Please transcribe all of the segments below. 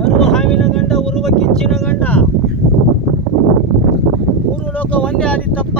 ಬರುವ ಹಾವಿನ ಗಂಡ ಉರುವ ಕಿಚ್ಚಿನ ಗಂಡ ಮೂರು ಲೋಕ ಒಂದೇ ಆದಿತ್ತಪ್ಪ.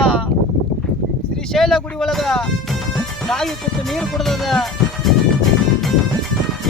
ಶ್ರೀಶೈಲ ಗುಡಿ ಒಳಗ ತಾಯಿ ಕುತ್ತು ನೀರು ಕುಡ್ದದ.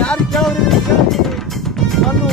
ಯಾರು ಕೇಳೋರು ಕೇಳ್ತೀವಿ ಬಂದು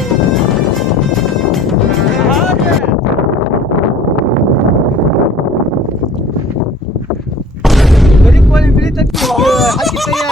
ಗರಿಕೋಳಿ ಬಿಳಿತಕ್ಕಿ ಹಾಕಿತ್ತಯ್ಯ.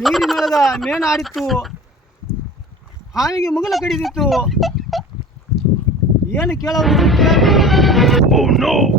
ನೀರಿನೊಳಗ ಮೇಣ ಆಡಿತ್ತು, ಹಾವಿಗೆ ಮುಗಲ ಕಡಿದಿತ್ತು. ಏನು ಕೇಳೋರು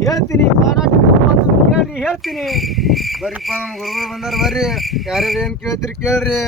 ಹೇಳ್ತೀನಿ, ಮಾರಾಟಕ್ಕೆ ಬಂದು ಕೇಳ್ರಿ ಹೇಳ್ತೀನಿ. ಬರ್ರಿಪ್ಪ, ನಮ್ಮ ಗುರುಗಳು ಬಂದಾರ, ಬರ್ರಿ. ಯಾರ್ಯಾರು ಏನು ಕೇಳ್ತೀರಿ ಕೇಳ್ರಿ.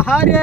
ಆಹಾರ್ಯ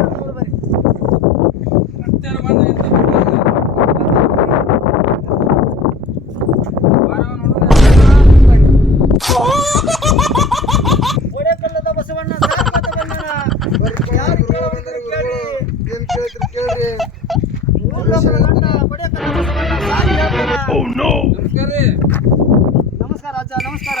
ನಮಸ್ಕಾರ ಅಜ್ಜ, ನಮಸ್ಕಾರ.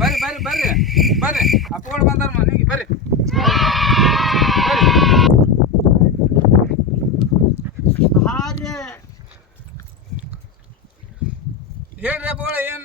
ಬರ್ರಿ ಬರ್ರಿ ಬರ್ರಿ ಬರ್ರಿ, ಅಪ್ಪಗಳು ಬಂದಾರ ಮನೆಗೆ ಬರ್ರಿ. ಹೇಳ್ರಿ ಅಪ್ಪಗಳ, ಏನ್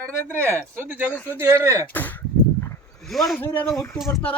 ನಡ್ದೈತ್ರಿ ಸುದ್ದಿ, ಜಗತ್ ಸುದ್ದಿ ಹೇಳ್ರಿ. ಜೋಡ ಸೂರ್ಯನ ಹುಟ್ಟು ಬರ್ತಾರ,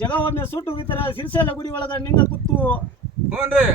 ಜಗ ಒಮ್ಮೆ ಸುಟ್ಟು ಹೋಗಿತಾರ. ಶ್ರೀಶೈಲ ಗುಡಿ ಒಳಗ ನಿಂಗ ಕೂತು, ಹ್ಞೂನ್ರಿ,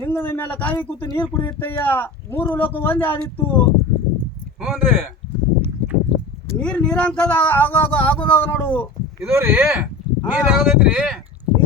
ನಿಂಗದ ಮೇಲೆ ಕಾಯಿ ಕೂತು ನೀರು ಕುಡಿಯುತ್ತಯ್ಯ. ಮೂರು ಲೋಕ ಒಂದೇ ಆದಿತ್ತು. ಹ್ಞೂನ್ರಿ, ನೀರಂಕದ ಆಗೋದಾಗ ನೋಡು. ಇದು ರೀ ನೀರ್ ಯಾವ್ದೈತ್ರಿ?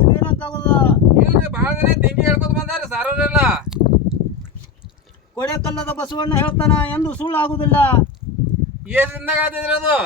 ನೀರಂಕ ಆಗೋದ ಇಲ್ರಿ, ಭಾಳ ದಿನ ತೆಂಗಿ ಹೇಳ್ಕೊತ ಬಂದಾರ ಸಾರೋರೆಲ್ಲ. ಕೊಡೆಕಲ್ಲದ ಬಸವಣ್ಣ ಹೇಳ್ತಾನ, ಎಂದು ಸುಳ್ಳು ಆಗುದಿಲ್ಲ. ಏಸ್ ದಿನದಾಗ ಆದಿದ್ರಿ ಅದು?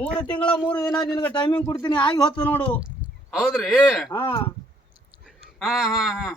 3 ತಿಂಗಳ 3 ದಿನ ನಿನಗೆ ಟೈಮಿಂಗ್ ಕೊಡ್ತೀನಿ, ಆಗಿ ಹೊತ್ತು ನೋಡು. ಹೌದ್ರಿ? ಹಾ ಹಾ ಹಾ ಹಾ,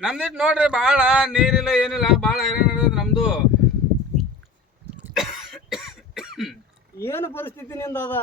ನಮ್ದಿಟ್ಟು ನೋಡ್ರಿ, ಭಾಳ ನೀರಿಲ್ಲ ಏನಿಲ್ಲ, ಭಾಳ ಹೈರಾಣ ನಡೆದೈತಿ ನಮ್ದು. ಏನು ಪರಿಸ್ಥಿತಿ ನಿಂದ ಅದ?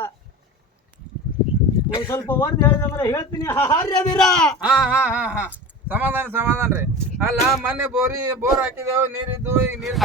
ಒಂದ್ ಸ್ವಲ್ಪ ಹೊಡೆದು ಹೇಳಿದಂದ್ರೆ ಹೇಳ್ತೀನಿ. ಹಾರ್ಯ ವೀರ. ಹಾ ಹಾ ಹಾ ಹಾ, ಸಮಾಧಾನ ಸಮಾಧಾನ ರೀ. ಅಲ್ಲ, ಮೊನ್ನೆ ಬೋರ್ ಹಾಕಿದೆವು, ನೀರಿದ್ದು. ಈಗ ನೀರು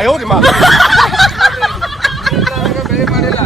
ಬೆಳೆ ಮಾಡಿಲ್ಲ,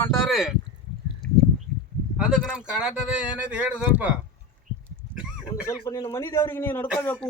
ಹೊಂಟಾರಿ. ಅದಕ್ಕೆ ನಮ್ಮ ಕರ್ನಾಟಕ ಏನೈತಿ ಹೇಳ್ರಿ ಸ್ವಲ್ಪ. ಒಂದು ಸ್ವಲ್ಪ ನಿನ್ನ ಮನಿ ದೇವ್ರಿಗೆ ನೀವು ನಡ್ಕೋಬೇಕು.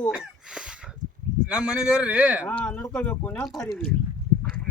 ನಮ್ಮ ಮನೆ ದೇವ್ರಿ? ಹಾ, ನಡ್ಕೋಬೇಕು. ನೆನಪಾರಿದ್ವಿ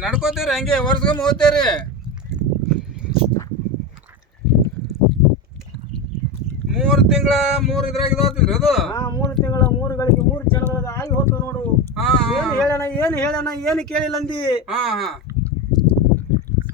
ನಡ್ಕೋತೀರಿ, ಹಂಗೆ ವರ್ಷಗೊಮ್ಮೆ ಓದ್ತೇರಿ. 3 ತಿಂಗಳ 3 ಇದ್ರಾಗ ಇದಾವ್ತಿದ್ರಿ ಅದು? ಹಾ, 3 ತಿಂಗಳ 3 ಗಳಿಗೆ 3 ಕ್ಷಣದಾಗ ಆಗಿ ಹೋತು ನೋಡು. ಏನು ಹೇಳೋಣ ಏನು ಕೇಳಿಲ್ಲ ಅಂದಿ. ಹಾ ಹಾ,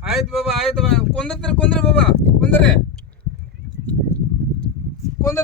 ಆಯ್ತು ಬಾಬಾ, ಆಯ್ತು. ಕುಂದ್ರಿ ಬಾಬಾ, ಕುಂದ್ರಿ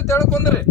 ತೆಳು ಕುಂದ್ರಿ.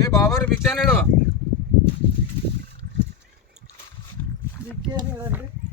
ಏ ಬಾಬಾರಿ ಭಿಕ್ಷಾ ನೀಡು.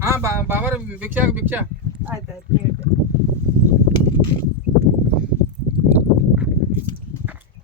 ಹಾ, ಬಾಬಾರಿ ಭಿಕ್ಷಾ. ಆಯ್ತಾಯ್ತು,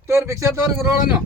ತೋರಿ ಭಿಕ್ಷಾ, ತೋರಿ ಗುರುಗಳನ್ನು.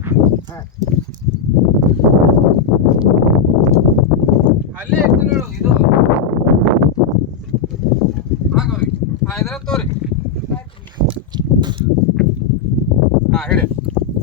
ಹೇಳಿ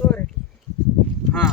ತೋರಿ ಹಾ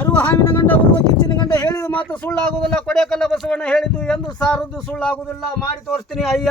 ಅರುವ ಹಾವಿನ ಗಂಡ ಬರುವ ಕಿಚ್ಚಿನ ಗಂಡ ಹೇಳಿದ ಮಾತು ಸುಳ್ಳಾಗುವುದಿಲ್ಲ. ಕೊಡೆಕಲ್ಲ ಬಸವಣ್ಣ ಹೇಳಿದ್ದು ಎಂದು ಸಾರದ್ದು ಸುಳ್ಳಾಗುವುದಿಲ್ಲ. ಮಾಡಿ ತೋರಿಸ್ತೀನಿ ಅಯ್ಯ,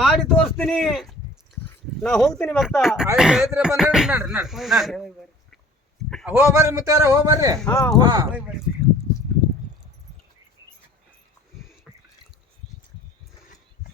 ಮಾಡಿ ತೋರಿಸ್ತೀನಿ. ನಾ ಹೋಗ್ತೀನಿ ಭಕ್ತ. ಆಯ್ತು ಐತ್ರಪ್ಪ, ನಡ್ರಿ ನಡ್ರಿ ನಡ್ರಿ ನಡ್ರಿ ಹೋಗ್ಬರ್ರಿ ಮುತ್ತಾರ ಹೋಗ್ಬರ್ರಿ. ಹಾ ಹಾ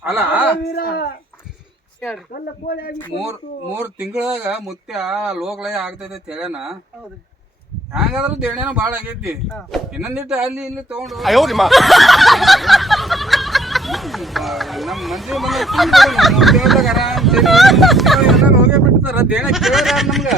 ಅಲ್ಲ ಮೂರ್ ತಿಂಗಳಾಗ ಮುತ್ಯ ಲೋಕಲಯ ಆಗ್ತೈತೆ ಅಂತ ಹೇಳ್ಯಾನ. ಹ್ಯಾಂಗಾದ್ರೂ ದೇಣೆನ ಭಾಳ ಆಗೈತಿ. ಇನ್ನೊಂದಿಟ್ಟು ಅಲ್ಲಿ ಇಲ್ಲಿ ತಗೊಂಡು ನಮ್ಮ ಮಂದಿ ಬಂದಾಗ ಆರಾಮ್ ಎಲ್ಲಾರು ಹೋಗೇ ಬಿಡ್ತಾರ. ದೇಣ ಕೇಳ್ಯಾರ ನಮ್ಗ,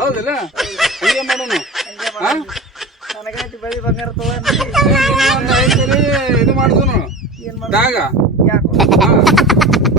ಹೌದಿಲ್ಲ? ಹೀಗೆ ಮಾಡೋಣ. ಬೆಳಿ ಬಂಗಾರ ಒಂದು 5 ಸರಿ ಇದು ಮಾಡ್ಸೋನು ದಾಗ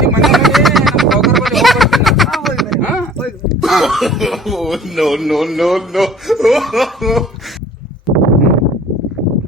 ಈ ಮನೆ ಮನೆ ನಮ್ಮ ಹೋಗರ ಬಳಿ ಹೋಗ್ಬರ್ತೀನಿ.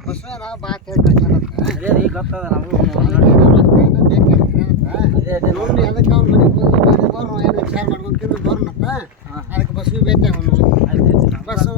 ಬಸವರ ಬಾತ್ ಹೇಳ್ತಾರೆ ಗೊತ್ತದ ನಮಗೂ. ನೋಡಿ ಅದಕ್ಕೆ ಅವ್ನ ಮನೆಗೆ ಹೋಗಿ ಬರೋ ಏನು ವಿಚಾರ ಮಾಡ್ಕೊಂಡು ತಿಂದು ಬರೋಣಪ್ಪ. ಅದಕ್ಕೆ ಬಸ್ಸು ಬೇಕು ಅವನು. ಬಸ್ಸು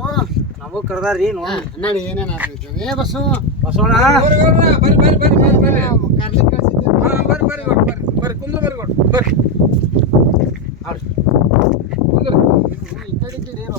ನಮಗೂ ಕರ್ದಾರ್ರಿ ನೋಡಿ ಏನೇನು ಆಗ್ತೈತೆ. ಏ ಬಸ್ಸು ಬಸವಣ್ಣ ಬರ್ರಿ ಬರ್ರಿ ಬರ್ರಿ ಬರ್ರಿ ಬರ್ರಿ ಕರ್ಲಿಕ್ಕೆ ಕಳಿಸಿದ್ದೆ. ಬರ್ರಿ ಬರ್ರಿ ಬರ್ರಿ ಬರ್ರಿ ಕುಂದ್ರ ಬರ್ರಿ ಕೊಟ್ಟು ಬರ್ರಿ ಕುಂದ್ರ ಈ ಕಡೆಗೆ ನೀರು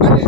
ಬರ್ರಿ.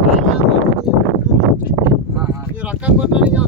ಈ ರೊಕ್ಕ ಕೊಟ್ಟು ನನಗೆ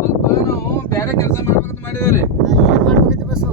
ಸ್ವಲ್ಪ ನಾವು ಬೇರೆ ಕೆಲಸ ಮಾಡ್ಬೇಕಂತ ಮಾಡಿದೇವ್ರಿ. ಏನು ಮಾಡ್ಬೇಕೈತಿ ಬಸ್ಸು?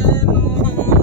ಏನು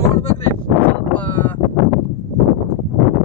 ನೋಡ್ಬೇಕ್ರಿ ಸ್ವಲ್ಪ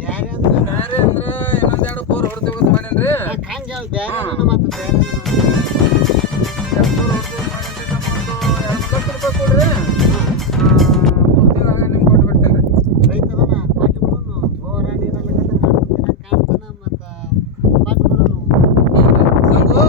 ಬ್ಯಾರೆ ಅಂದ್ರೆ ಬೇರೆ ಅಂದ್ರ ಇನ್ನೊಂದೆರಡು ಬೋರ್ ಹೊಡ್ತೇವಂತ ಮಾಡೇನ್ರಿ. ಹಂಗೆ ಹೇಳಿ ಬ್ಯಾರೆ ಮತ್ತೆ ಬೇರೆ ಬೋರ್ ಹೊಡ್ತೇವಂತ ಮಾಡೇನ್ರಿ. ನಮ್ಮೊಂದು 2 ಲಕ್ಷ ರೂಪಾಯಿ ಕೊಡ್ರಿ. 3 ತಿಂಗಳಾಗ ನಿಮ್ಗೆ ಕೊಟ್ಟು ಬಿಡ್ತೇನೆ. ರೈತರನ್ನ ಪಾಟಿ ಬಿಡೋನು. ಬೋರ ನೀರೆಲ್ಲ ಕಾಣ್ತಾನ ಮತ್ತು ಪಾಟಿ ಬಿಡೋನು. ಸಂಗು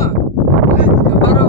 ಬರೋ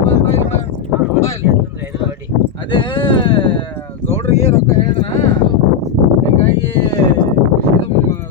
ಅದೇ ಗೌಡ್ರಿಗೆ ರೊಕ್ಕ ಹೇಳಿದ್ನ. ಹಿಂಗಾಗಿ ಇದು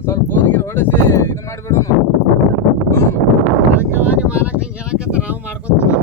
ಸ್ವಲ್ಪ ಬೋರಿಗೆ ಹೊಡೆಸಿ ಇದು ಮಾಡಿಬಿಡೋನು. ಅದಕ್ಕೆ ನಿಮ್ಮ ಮಾಲಕ್ ಹಿಂಗೆ ಹೇಳಕತ್ತಾರ. ನಾವು ಮಾಡ್ಕೊತೀವಿ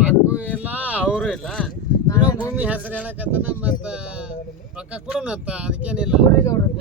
ರೊಕ್ಕ ಇಲ್ಲ ಅವರು ಇಲ್ಲ. ಇನ್ನೂ ಭೂಮಿ ಹೆಸರು ಹೇಳಕತ್ತಾನ ಮತ್ತು ರೊಕ್ಕ ಕೊಡೋಣ ಅಂತ. ಅದಕ್ಕೇನಿಲ್ಲ.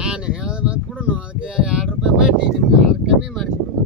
ನಾನು ಹೇಳೋದು ಮತ್ತೆ ಕೊಡೋಣ. ಅದಕ್ಕೆ 2 ರೂಪಾಯಿ ಬಡ್ಡಿ ನಿಮ್ಗೆ ಕಮ್ಮಿ ಮಾಡಿಕೊಡೋಣ.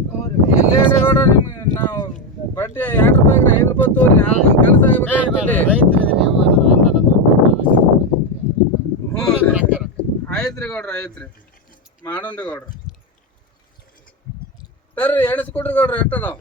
ಇಲ್ಲೇ ಗೌಡ್ರ ನಿಮ್ಗೆ ನಾವು ಬಡ್ಡಿ 2 ರೂಪಾಯಿಗೆ 5 ರೂಪಾಯಿ ತೋರಿ. ನಾವು ಕೆಲಸ ಆಗ್ಬೇಕಾಗ್ತದೆ. ರೈತರಿಗೆ ನೀವು ಆಯ್ತ್ರಿ ಗೌಡ್ರ ಆಯ್ತ್ರಿ ಮಾಡೋಣ್ರಿ ಗೌಡ್ರ. ತರ್ರಿ ಎಣಿಸ್ಕೊಡ್ರಿ ಗೌಡ್ರ ಎಷ್ಟದಾವ.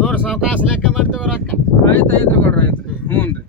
ನೋಡಿ ಸಾವಕಾಶ ಲೆಕ್ಕ ಮಾಡ್ತೇವೆ ರೊಕ್ಕ. ಆಯ್ತ್ರಿ ಗೌಡ್ರ ಆಯ್ತ್ರಿ. ಹ್ಞೂ ರೀ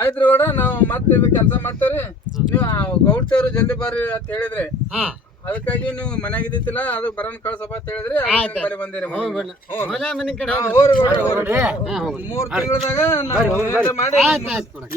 ಆಯ್ತ್ರಿ ಗೌಡ್ರ. ನಾವು ಮತ್ತೆ ಇದು ಕೆಲಸ ಮಾಡ್ತೇವ್ರಿ. ನೀವು ಗೌಡ್ತೇವ್ರು ಜಲ್ದಿ ಬರ್ರಿ ಅಂತ ಹೇಳಿದ್ರಿ. ಹಾ ಅದಕ್ಕಾಗಿ ನೀವು ಮನ್ಯಾಗ ಇದ್ದಿತ್ತಿಲ್ಲ, ಅದು ಬರೋನ್ ಕಳ್ಸಪ್ಪ ಅಂತ ಹೇಳಿದ್ರಿ. ಬರೀ ಬಂದಿರಿ. ಮನೆ ಕಡೆ 3 ತಿಂಗಳದಾಗ ನಾವು ಮಾಡಿ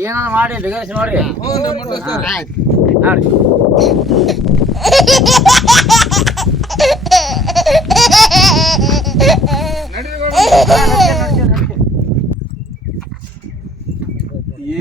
ಏನಾದ್ರು ಮಾಡಿ ಡಿಗರ್ಸ್ ನೋಡ್ರಿ. ಹ್ಞೂ ಮುಟ್ಟಿಸ್ತೀವಿ. ನಡೀರಿ ಗೌಡ್ರ.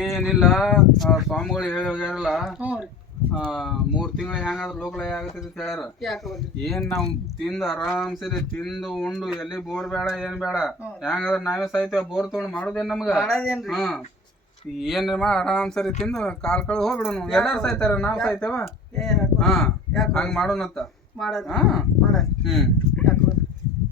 ಏನಿಲ್ಲ ಸ್ವಾಮಿಗಳು ಹೇಳಿ ಹೋಗ್ಯಾರಲ್ಲ, 3 ತಿಂಗಳು ಹೆಂಗಾದ್ರೆ ಲೋಕಲಯ ಆಗತ್ತೈತಿ ಅಂತ ಹೇಳ್ಯಾರ. ಏನ್ ನಾವ್ ತಿಂದು ಆರಾಮ್ ಸರಿ ತಿಂದು ಉಂಡು ಎಲ್ಲಿ ಬೋರ್ ಬೇಡ ಏನ್ ಬೇಡ. ಹೆಂಗಾದ್ರೆ ನಾವೇ ಸಾಯ್ತೇವ. ಬೋರ್ ತಗೊಂಡು ಮಾಡೋದೇನ್ ನಮ್ಗ? ಏನ್ ಆರಾಮ್ ಸರಿ ತಿಂದು ಕಾಲ್ ಕಳೆದು ಹೋಗ್ಬಿಡೋನು. ಎಲ್ಲಾರು ಸಾಯ್ತಾರ, ನಾವ್ ಸಾಯ್ತೇವ. ಹಂಗ ಮಾಡೋಣತ್ತ.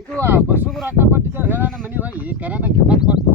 ಇದು ಬಸ್ಸುಗೂ ರೊಕ್ಕ ಕೊಟ್ಟಿದ್ದೇವೆ ಹೇಳೋಣ. ಮನೆಗೆ ಹೋಗಿ ಕರೆನ ಕಿಮ್ಮತ್ ಕೊಟ್ಟು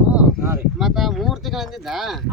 ಮತ್ತು 3 ತಿಂಗಳು ಅಂದಿದ್ದ.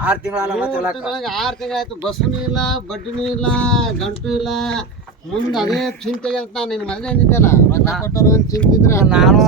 6 ತಿಂಗಳ 6 ತಿಂಗಳಾಯ್ತು. ಬಸ್ಸುನೂ ಇಲ್ಲ, ಬಡ್ಡಿನೂ ಇಲ್ಲ, ಗಂಟು ಇಲ್ಲ. ಮುಂದೆ ಅದೇ ಚಿಂತೆಗೆ ನಾನು ನಿನ್ನ ಮೊದಲೇ ಅಂದಿದ್ದೆಲ್ಲ ರೊಕ್ಕ ಕೊಟ್ಟರು ಅಂತ ಚಿಂತಿದ್ರೆ. ನಾನು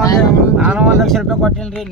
1 ಲಕ್ಷ ರೂಪಾಯಿ ಕೊಟ್ಟಿನ್ರಿ.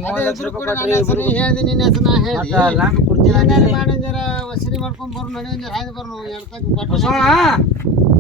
ಹೇಳ್ದೆ ನಿನ್ನ ಹೆಸರು. ನಾ ಹೇಳಿ ಮಾಡಿಂಜರ ವಸೂಲಿ ಮಾಡ್ಕೊಂಡ್ ಬರೋ ನಡಿ ಒಂಜರ ಹಾಯ್ದು ಬರೋ 2 ತಕ್ಕ ಕೊಟ್ಟು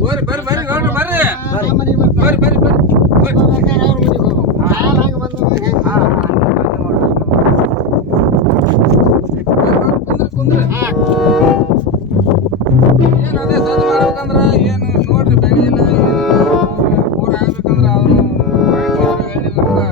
ಬರ್ರಿ ಬರ್ರಿ ಬರ್ರಿ ಗೌಡ್ರ ಬರ್ರಿ. ಮನೆಗೆ ಬರ್ತಾರೆ. ಬರ್ರಿ ಬರ್ರಿ ಬರ್ರಿ ಅವ್ರ ಮನೆಗೆ ಹೋಗ್ಬೇಕು. ನಾನು ಹಂಗೆ ಬಂದು ಕುಂದ್ರಿ. ಏನು ಅದೇ ಸದ್ದು ಮಾಡ್ಬೇಕಂದ್ರ ಏನು ನೋಡ್ರಿ, ಬೆಳೆ ಇಲ್ಲ ಬೋರ್ ಆಗ್ಬೇಕಂದ್ರ ಅದನ್ನು ಹೇಳಿಲ್ಲ ನಮ್ಗೆ.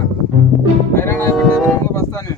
ಹೈರಾಣ ಆಗ್ಬಿಟ್ಟೈತ್ರಿ. ನಿಮ್ಗೆ ಬಸ್ತಾನೆ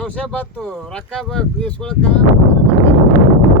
ಸಂಶಯ ಬತ್ತು ರೊಕ್ಕ ಇಸ್ಕೊಳಕ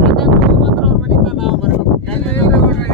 ರೊಕ್ಕ ಕೊಡು ಬಂದ್ರೆ ಅವ್ರ ಮನಿತ ನಾವು ಬರ್ಬೇಕು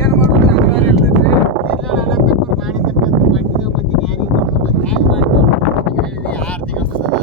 ಏನು ಮಾಡೋದು ಅನಿವಾರ್ಯ ಇರ್ತೈತ್ರಿ. ಇಲ್ಲ ಎಲ್ಲ ತಪ್ಪು ಮಾಡಿ ತಪ್ಪು ಮಾಡಿದ್ದೇವೆ ಮತ್ತೆ ಯಾರಿಗೆ ಮಾಡೋದು ಮತ್ತೆ ಹ್ಯಾಂಗೆ ಮಾಡ್ತೀವಿ ಹೇಳಿದ್ವಿ 6 ತಿಂಗಳು ಬಂದದ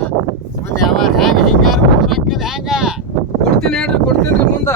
ಮುಂದೆ ಯಾವಾಗ ಹ್ಯಾಂಗೆ ಹಿಂಗಾರು ಮುಂದೆ ರೊಕ್ಕದ ಹ್ಯಾಂಗ ಕೊಡ್ತೀನಿ ಹೇಳ್ರಿ ಕೊಡ್ತೀನಿ ಮುಂದ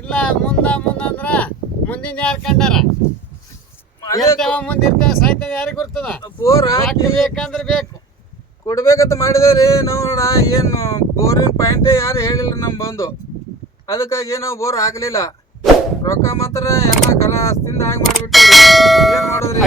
ಇಲ್ಲ ಮುಂದಂದ್ರ ಮುಂದಿನ ಯಾರು ಕಂಡಾರ ಮುಂದಿರ್ತೇವೆ ಸಾಯ್ತದ ಯಾರಿಗೆ ಗೊತ್ತದ ಬೋರ್ ರೊಕ್ಕ ಬೇಕಂದ್ರೆ ಬೇಕು ಕೊಡ್ಬೇಕಂತ ಮಾಡಿದೇವ್ರಿ ನೋಡ ಏನು ಬೋರಿನ ಪಾಯಿಂಟೇ ಯಾರು ಹೇಳಿಲ್ಲ ನಮ್ ಬಂದು ಅದಕ್ಕಾಗಿ ನಾವು ಬೋರ್ ಹಾಕ್ಲಿಲ್ಲ ರೊಕ್ಕ ಮಾತ್ರ ಎಲ್ಲ ಕಲಾಸ್ತಿಂದ ಹಾಗೆ ಮಾಡ್ಬಿಟ್ಟಿವ್ರಿ ಏನ್ ಮಾಡಿದ್ರಿ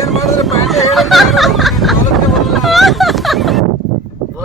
ಏನ್ ಮಾಡಿದ್ರಿ ಪಾಯಿಂಟೇ ಹೇಳಿಲ್ಲ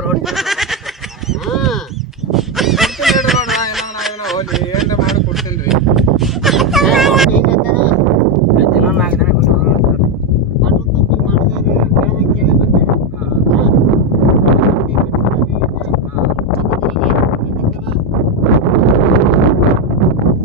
ಕೊಡ್ತೀನಿ ಹೇಳ್ರಿ ನೋಡ ನಾವೇನೋ ಹೋಗಿ ಏನ್ರ ಮಾಡಿ ಕೊಡ್ತೀನಿ ರೀ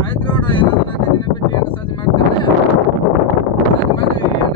ಆಯ್ತು ನೋಡ್ರಿ ಏನಾದ್ರು 4 ದಿನ ಬಿಟ್ಟು ಏನು ಸಂಜೆ ಮಾಡ್ತೀನಿ ಸಂಜೆ ಮಾಡಿ ಏನು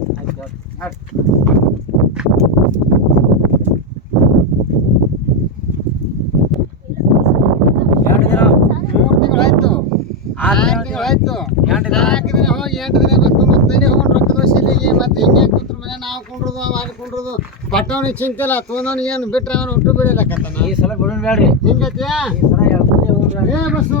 ಆಯ್ತು 4 ದಿನ ಹೋಗಿ 8 ದಿನ ಬಂತು ಮತ್ತೆ ಹೋಗಿ ರೊಕ್ಕ ದೋಷಿಲಿಗೆ ಮತ್ತೆ ಹಿಂಗೆ ಕೂತ್ರ ಮನೆ ನಾವು ಕುಂಡ್ರದು ಮಾಡಿ ಕುಂಡ್ರದು ಬಟ್ಟವನಿಗೆ ಚಿಂತಿಲ್ಲ ತೊಗೊಂಡವನಿಗೆ ಏನು ಬಿಟ್ರೆ ಅವನು ಒಟ್ಟು ಬಿಡಲಕ್ಕತ್ತಾನ ಈ ಸಲ ಬಿಡೋಣ ಬೇಡ್ರಿ ಹಿಂಗತ್ಯಾ ಈ ಸಲ ಎಳ್ಕೊಂಡೇ ಹೋಗ್ರಿ ಏ ಬಸ್ಸು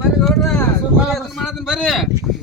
ಬರ್ರಿ ಗೌಡ್ರ ಮಾಡ್ತೀನಿ ಬರ್ರಿ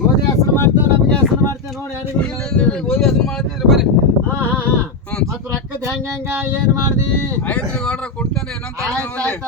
ಗೋಧಿ ಹೆಸರು ಮಾಡ್ತೇವೆ ನಮಗೆ ಹೆಸರು ಮಾಡ್ತೇವೆ ನೋಡಿ ಯಾರಿಗೂ ಗೋಧಿ ಹೆಸರು ಮಾಡ್ತಿದ್ರಿ ಬರ್ರಿ ಮತ್ತೆ ರೊಕ್ಕದ ಹೆಂಗ ಏನ್ ಮಾಡ್ದಿ ಆಯ್ತ್ರಿ ಗೌಡ್ರ ಕೊಡ್ತೇನೆ ಏನಂತ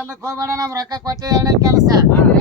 ಅಲ್ಲಕ್ಕೆ ಹೋಗ್ಬೇಡ ನಮ್ ರೊಕ್ಕ ಕೊಟ್ಟೆ ಎರಡೇ ಕೆಲಸ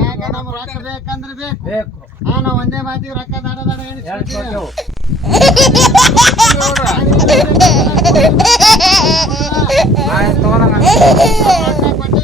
ಯಾಕ ನಮ್ ರೊಕ್ಕ ಬೇಕಂದ್ರೆ ಬೇಕು ಬೇಕು ನಾವು ಒಂದೇ ಮಾತಿಗೆ ರೊಕ್ಕ ದಾಡ ದಾಡ ಎಣಿಸ್ಕೊಳ್ತೀವಿ ಆಯ್ತು ತಗೋಣ ರೊಕ್ಕ ಕೊಟ್ಟೆ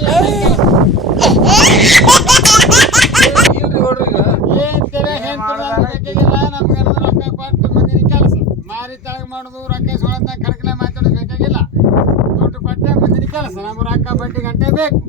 ಇಲ್ರಿ ಗೌಡ್ರ ಈಗ ಏನ್ ತೆರೆ ಬೇಕಾಗಿಲ್ಲ ನಮ್ಗೆ ರೊಕ್ಕ ಕೊಟ್ಟು ಮುಂದಿನ ಕೆಲಸ ಮಾರಿ ತಳಗ ಮಾಡುದು ರೊಕ್ಕ ಸೊಳತ ಕಡಕಲೆ ಮಾತಾಡೋದು ಬೇಕಾಗಿಲ್ಲ ದುಡ್ಡು ಕೊಟ್ಟೆ ಮುಂದಿನ ಕೆಲಸ ನಮ್ಮ ರೊಕ್ಕ ಬಡ್ಡಿ ಗಂಟೆ ಬೇಕು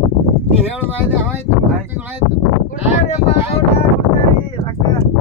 ನೀ ಹೇಳುದು ಆಯ್ತು ಹೋಯ್ತು 3 ತಿಂಗಳು ಆಯ್ತು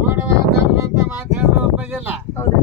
ನೋಡುವಂತ ಮಾತು ಹೇಳಿದ್ರೆ ಉಪಯೋಗಿಲ್ಲ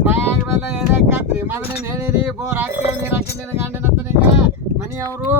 ಬಾಯಾಗ ಬೆಲ್ಲ ಎದಕ್ಕಾತ್ರಿ ಮೊದಲೇನು ಹೇಳಿರಿ ಬೋರ್ ಹಾಕ್ತೇವೆ ನೀರು ಹಾಕಿ ನಿನ್ನ ಗಂಡನಂತ ಈಗ ಮನೆಯವರು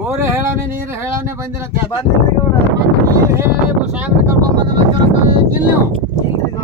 ಬೋರೇ ಹೇಳವನೆ ನೀರು ಹೇಳವನೆ ಬಂದಿರತ್ತೆ ಮತ್ತೆ ನೀರು ಹೇಳಿ ಸ್ವಾಮಿ ಕರ್ಕೊಂಡ್ಬಂದ್ರೆ ಇಲ್ಲ ನೀವು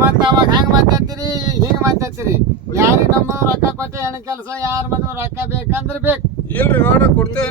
ಮತ್ತೆ ಅವಾಗ ಹೆಂಗೆ ಮಾತಾಡ್ತೀರಿ ಹಿಂಗೆ ಮಾತಾಡ್ತೀರಿ ಯಾರಿಗೆ ನಮ್ಮ ರೊಕ್ಕ ಕೊಟ್ಟೆ ಹೆಣ್ಣು ಕೆಲಸ ಯಾರು ಬಂದ್ರೆ ರೊಕ್ಕ ಬೇಕಂದ್ರೆ ಬೇಕು ಇಲ್ರಿ ಗೌಡ್ರ ಕೊಡ್ತೇವೆ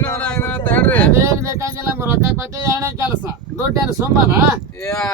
ಅಂತ ಹೇಳ್ರಿ ಅದೇನು ಬೇಕಾಗಿಲ್ಲ ನಮ್ಗೆ ರೊಕ್ಕ ಕೊಟ್ಟೆ ಎರಡನೇ ಕೆಲಸ ದುಡ್ಡೇನು ಸುಮ್ಮನ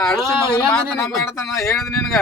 ಅಡ್ಸಿ ಮಗ ನಮ್ಮ ಹೇಳ್ತಾನ ಹೇಳಿದ್ ನಿನಗ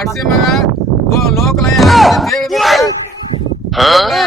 ಅಡ್ಸಿ ಮಗ ಲೋಕಲಯ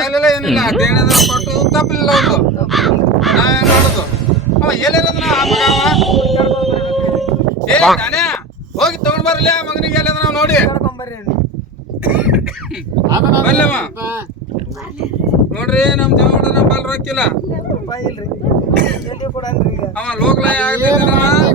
ಹೇಳಿಲ್ಲ ಏನಿಲ್ಲ ದೇಣದ ಕೊಟ್ಟು ತಪ್ಪಲಿಲ್ಲ ಅವ್ರು ನಾವೇನ್ ಮಾಡೋದು ಅವ ಎಲ್ಲಿರೋದನ ಆ ಮಗ ಏ ನಾನೇ ಹೋಗಿ ತಗೊಂಡ್ ಬರ್ಲಿ ಆ ಮಗನಿಗೆ ಎಲ್ಲದ ನಾವು ನೋಡಿ ಬಲ್ಲವ ನೋಡ್ರಿ ನಮ್ ಜೀವನ ನಮ್ಮ ಬಲ್ ರೊಕ್ಕಿಲ್ಲ ಅವ ಲೋಕಲಯ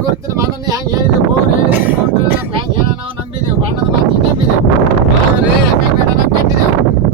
ಗೊತ್ತಿಲ್ಲ ಮೊದಲನೇ ಹೆಂಗೆ ಹೇಳಿದ್ವಿ ಬೋರ್ ಹೇಳಿದ್ವಿ ಹೆಂಗೆ ಹೇಳ ನಾವು ನಂಬಿದೆವು ಬಣ್ಣದ ಮಾತಿಗೆ ನಂಬಿದೆವು ಕಟ್ಟಿದೆವು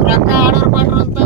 ರೊಕ್ಕ ಆಡೋರು ಕೊಟ್ರು ಅಂತ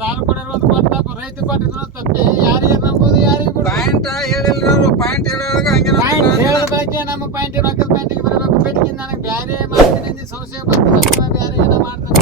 ದಾರು ಕೊಡೋರು ಅಂತ ಕೊಟ್ಟಪ್ಪ ರೈತ ಕೊಟ್ಟಿದ್ರು ತಪ್ಪಿ ಯಾರಿಗೆ ನಂಬೋದು ಯಾರಿಗೆ ಪಾಯಿಂಟ್ ಹೇಳಿಲ್ರಿ ಅವರು ಪಾಯಿಂಟ್ ಹೇಳಿದಾಗ ಹಂಗೆ ಪಾಯಿಂಟ್ ಹೇಳದ ಬಗ್ಗೆ ನಮ್ಮ ಪಾಯಿಂಟ್ ರೊಕ್ಕದ ಪಾಯಿಂಟಿಗೆ ಬರಬೇಕು ಬೇಟಿಗೆ ನನಗೆ ಬೇರೆ ಮಾಡ್ತೀನಿ ಸಂಶಯ ಬರ್ತೀನಿ ಬೇರೆ ಏನೋ ಮಾಡ್ತಾನೆ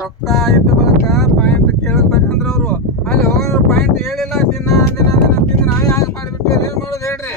ರೊಕ್ಕ ಇದ್ದ ಬಳಕ ಪಾಯಿಂಟ್ ಕೇಳಕ್ ಬರ್ರಿ ಅಂದ್ರ ಅವ್ರು ಅಲ್ಲಿ ಹೋಗೋರು ಪಾಯಿಂಟ್ ಹೇಳಿಲ್ಲ ದಿನ ದಿನ ದಿನ ತಿಂದು ನಾವೇ ಹಾಗೆ ಮಾಡಿಬಿಟ್ಟು ಏನ್ ಮಾಡೋದು ಹೇಳ್ರಿ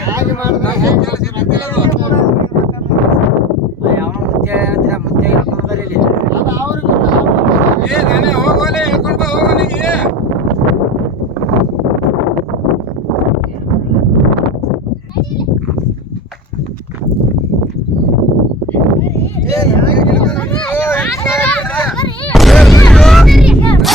ಏ ನಾನೇ ಹೋಗೋಲೆ ಹೇಳ್ಕೊಂಡ್ ಬಾ ಹೋಗೋನಿಗೆ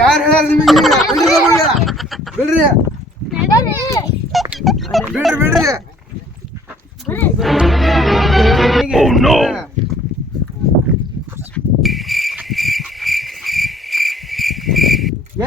ಯಾರು ಹೇಳ ನಿಮಗೆ ಬಿಡ್ರಿ ಬಿಡ್ರಿ ಬಿಡ್ರಿ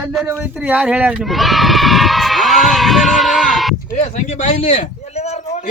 ಎಲ್ಲರೂ ಹೋಯ್ತ್ರಿ ಯಾರು ಹೇಳ್ಯಾರ ನಿಮಗೆ ಏ ಸಂಗಿ ಬಾಯಿಲಿ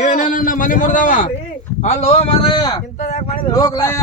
ಏನೇನ ನಮ್ಮ ಮನೆ ಮುರ್ದಾವ ಅಲ್ಲೋ ಮಾರಾಯ ಲೋಕಲಾಯ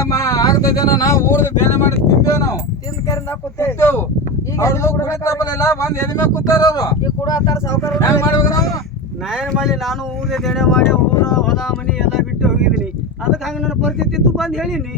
ಆಗ್ತೈತೇನ ನಾವು ಊರ್ದ ದೇಣ ಮಾಡಿ ತಿಂದೇವ್ ನಾವು ತಿಂತೇವು ಅವ್ರದ್ದು ಕುಡಿತಾಪಲ್ಲ ಬಂದ್ ಎದಿ ಮ್ಯಾಗ ಕೂತಾರ ಅವ್ರು ಹೆಂಗ್ ಮಾಡ್ಬೇಕು ನಾವು ನಾಯನ್ ಮಾಡಿ ನಾನು ಊರೇ ದೇಣೆ ಮಾಡಿ ಊರ ಹೊಲ ಮನಿ ಎಲ್ಲ ಬಿಟ್ಟು ಹೋಗಿದ್ದೀನಿ ಅದಕ್ಕೆ ಹಂಗ ನನ್ನ ಪರಿಸ್ಥಿತಿ ಇತ್ತು ಬಂದು ಹೇಳಿನಿ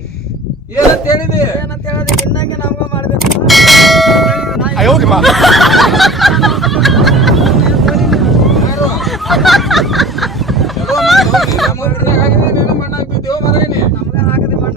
ಏನಂತ ಹೇಳಿದಿ ಏನಂತ ಹೇಳಿದೆ ಇನ್ನಂಗೆ ನಮ್ಗ ಮಾಡ್ಬೇಕು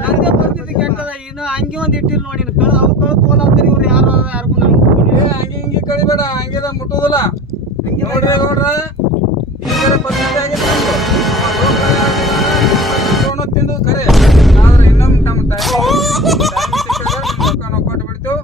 ನನಗೆ ಪರಿಸ್ಥಿತಿ ಕೆಟ್ಟದ ಇನ್ನು ಹಂಗೆ ಒಂದ್ ಇಟ್ಟಿಲ್ಲ ನೋಡಿ ಅವು ಕಳು ತೋಲಾಗ್ತಾರೆ ಇವ್ರು ಯಾರು ಹಂಗೆ ಹಿಂಗೆ ಕಳಿಬೇಡ ಹಂಗಿದ ಮುಟ್ಟುದಿಲ್ಲ ನೋಡ್ರಿ ನೋಡ್ರ ಹಿಂಗೆ ಪರಿಸ್ಥಿತಿ ಆಗೈತೆ ನಮ್ದು ತಿಂದು ಖರೆ ಆದ್ರೆ ಇನ್ನೊಮ್ಮೆ ನಮ್ಮ ನಾವು ಕೊಟ್ಟು ಬಿಡ್ತೇವೆ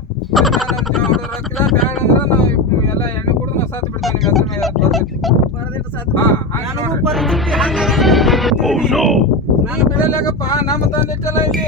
ರೊಕ್ಕಿಲ್ಲ ಬ್ಯಾಡ ಅಂದ್ರೆ ನಾವು ಎಲ್ಲ ಎಣ್ಣೆ ಕುಡಿದು ನಾವು ಸಾತ್ ಬಿಡ್ತೇವೆ ನಿಮ್ಮ ಹೆಸರು ನನಗೂ ಪರಿಸ್ಥಿತಿ ನಾನು ಬಿಡಲೇಕಪ್ಪ ನಮ್ಮ ತಂದಿಟ್ಟೆಲ್ಲ ಐತಿ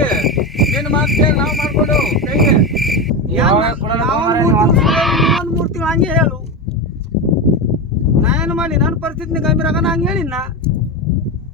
ನಿನ್ನ ಮಾತು ಕೇಳಿ ನಾವು ಮಾಡ್ಕೊಂಡು ಕೈಗೆ ಒಂದ್ 3 ತಿಂಗಳು ಹಂಗೆ ಹೇಳು ನಾ ಏನು ಮಾಡಿ ನನ್ನ ಪರಿಸ್ಥಿತಿ ಗಂಭೀರ ಆಗ ನಾ ಹಂಗೆ ಹೇಳಿನ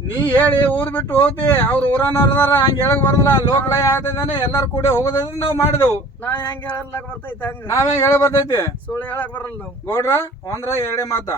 ನೀ ಹೇಳಿ ಊರ್ ಬಿಟ್ಟು ಹೋಗ್ತಿ ಅವ್ರ ಊರನ್ನವ್ರದಾರ ಹಂಗೆ ಹೇಳಕ್ ಬರಲ್ಲ ಲೋಕಲಯ ಆಗ್ತೈದಾನೆ ಎಲ್ಲಾರು ಕೂಡ ಹೋಗೋದ್ರೆ ನಾವು ಮಾಡಿದೆವು ನಾ ಹೆಂಗೆ ಹೇಳಕ್ ಬರ್ತೈತೆ ಹಂಗ ನಾವ್ ಹೆಂಗ್ ಹೇಳಕ್ ಬರ್ತೈತಿ ಸುಳ್ಳು ಹೇಳಕ್ ಬರಲ್ಲ ನಾವು ಗೌಡ್ರ ಒಂದ್ರ ಎರಡೇ ಮಾತ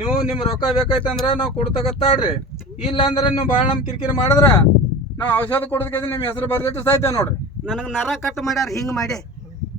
ನೀವು ನಿಮ್ ರೊಕ್ಕ ಬೇಕೈತಂದ್ರ ನಾವು ಕೊಡ್ತಗತ್ತಾಡ್ರಿ ಇಲ್ಲ ಅಂದ್ರೆ ನೀವು ಭಾಳ ನಮ್ ಕಿರಿಕಿರಿ ಮಾಡಿದ್ರ ನಾವು ಔಷಧ ಕೊಡೋದಕ್ಕೆ ನಿಮ್ ಹೆಸರು ಬರ್ದೈತೆ ಸಾಯ್ತೇವೆ ನೋಡ್ರಿ ನನಗೆ ನರ ಕಟ್ ಮಾಡ್ಯಾರ ಹಿಂಗ್ ಮಾಡಿ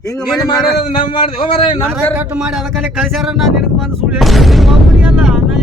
ಹಿಂಗ್ ಮಾಡೋದು ನಾವ್ ಮಾಡಿದ್ವಿ ಹೋಗ್ಬರ ನಮ್ ಕಟ್ ಮಾಡಿ ಅದಕ್ಕಲ್ಲಿ ಕಳ್ಸ್ಯಾರ ನಾ ನಿನಗೆ ಬಂದು ಸುಳ್ಳು ಹೇಳ್ತೀನಿ ಒಬ್ಬನಿಯಲ್ಲ ನಾ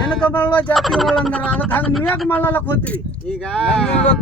ಜನಕಬಳ ಜಾತಿ ಅಂದಾರ ಅದಕ್ಕೆ ಹಂಗ ನೀವ್ ಯಾಕೆ ಮಾಡ್ಲಕ್ ಹೋಗ್ತೀರಿ ಈಗ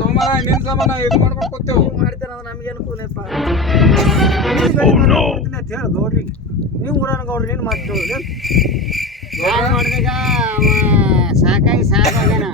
ತೊಂಬರ ನಿನ್ ಸಮ ನಾವು ಇದು ಮಾಡ್ಕೊಂಡು ಕೂತೇವು ಮಾಡ್ತೇನೆ ಅದು ನಮ್ಗೇನು ಕೂನಪ್ಪ ಅಂತ ಹೇಳಿ ಗೌಡ್ರಿ ನೀವು ಊರನ ಗೌಡ್ರಿ ನೀನು ಮಾತು ನೋಡಿದಾಗ ಸಾಕಾಗಿ ಸಾಕಾಗನ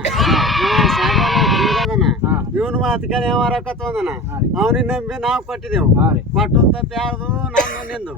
ಇವನು ಮಾತಕ್ಕೆ ವ್ಯವಹಾರಕ್ಕ ತೊಂದನ ಅವನಿಗೆ ನಂಬಿ ನಾವು ಕೊಟ್ಟಿದ್ದೆವು ಕೊಟ್ಟು ತಪ್ಪ ಯಾವ್ದು ನಮ್ಮ ನಿಂದು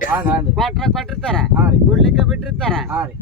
ಕೊಟ್ಟಿರ್ತಾರ ಕುಡ್ಲಿಕ್ಕೆ ಬಿಟ್ಟಿರ್ತಾರ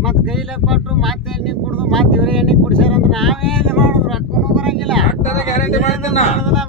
ಮತ್ ಕೈಲೇ ಕೊಟ್ರು ಮತ್ತೆ ಎಣ್ಣೆ ಕುಡ್ದು ಮತ್ತೆ ಇವ್ರೆ ಎಣ್ಣೆ ಕುಡಿಸ್ಯಾರ ಅಂದ್ರೆ ನಾವೇನು ಮಾಡುದು ರೊಕ್ಕನೂ ಬರಂಗಿಲ್ಲ ಗ್ಯಾರಂಟಿ ಮಾಡ್ತೇನೆ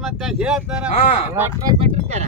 ಮತ್ತೆ ಹೇಳ್ತಾರ ಕೊಟ್ಟಿರ್ತಾರ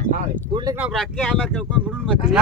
ಕುಡ್ಲಿಕ್ಕೆ ನಾವ್ ರೊಕ್ಕ ಎಲ್ಲ ತಿಳ್ಕೊಂಡ್ ಬಿಡು ಮತ್ತೆ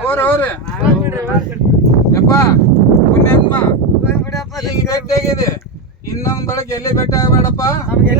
ಅವ್ರವ್ರೆ ಯಪ್ಪ ಪುಣ್ಯಾತ್ಮ ಗಟ್ಟಿಯಾಗಿದೆ ಇನ್ನೊಂದ್ ಬೆಳಗ್ಗೆ ಎಲ್ಲಿ ಭೇಟಿ ಆಗಬೇಡಪ್ಪ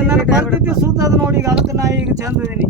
ನನ್ನ ಪರಿಸ್ಥಿತಿ ಸುದ್ದ ಅದು ನೋಡಿ ಈಗ ಅದಕ್ಕೆ ನಾ ಈಗ ಚಂದ ಇದೀನಿ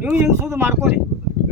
ನೀವು ಹಿಂಗ್ ಸುದ್ದ ಮಾಡ್ಕೊರಿ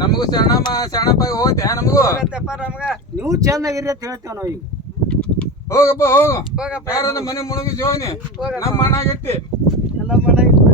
ನಮಗೂ ಸಣ್ಣಪ್ಪ ಹೋಗ್ತೆ ನಮಗೂ ನೀವು ಚಂದಾಗಿರಿ ಅಂತ ಹೇಳ್ತೇವೆ ನಾವು ಈಗ ಹೋಗಪ್ಪ ಹೋಗು ಯಾರದ ಮನೆ ಮುಳುಗಿಸಿ ಹೋಗಿ ನಮ್ಮ ಮಣ್ಣಾಗ ಇಟ್ಟಿ ಎಲ್ಲ ಮಾಡಾಗಿಟ್ಟು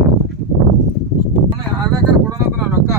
ಆಧಾರ ಕೊಡೋಣ ನಾನು ರೊಕ್ಕ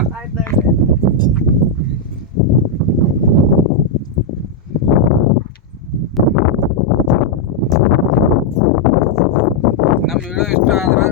ನಮ್ಮ ವಿಡಿಯೋ ಇಷ್ಟ ಆದ್ರೆ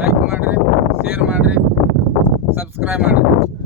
ಲೈಕ್ ಮಾಡಿರಿ ಶೇರ್ ಮಾಡಿರಿ ಸಬ್ಸ್ಕ್ರೈಬ್ ಮಾಡಿರಿ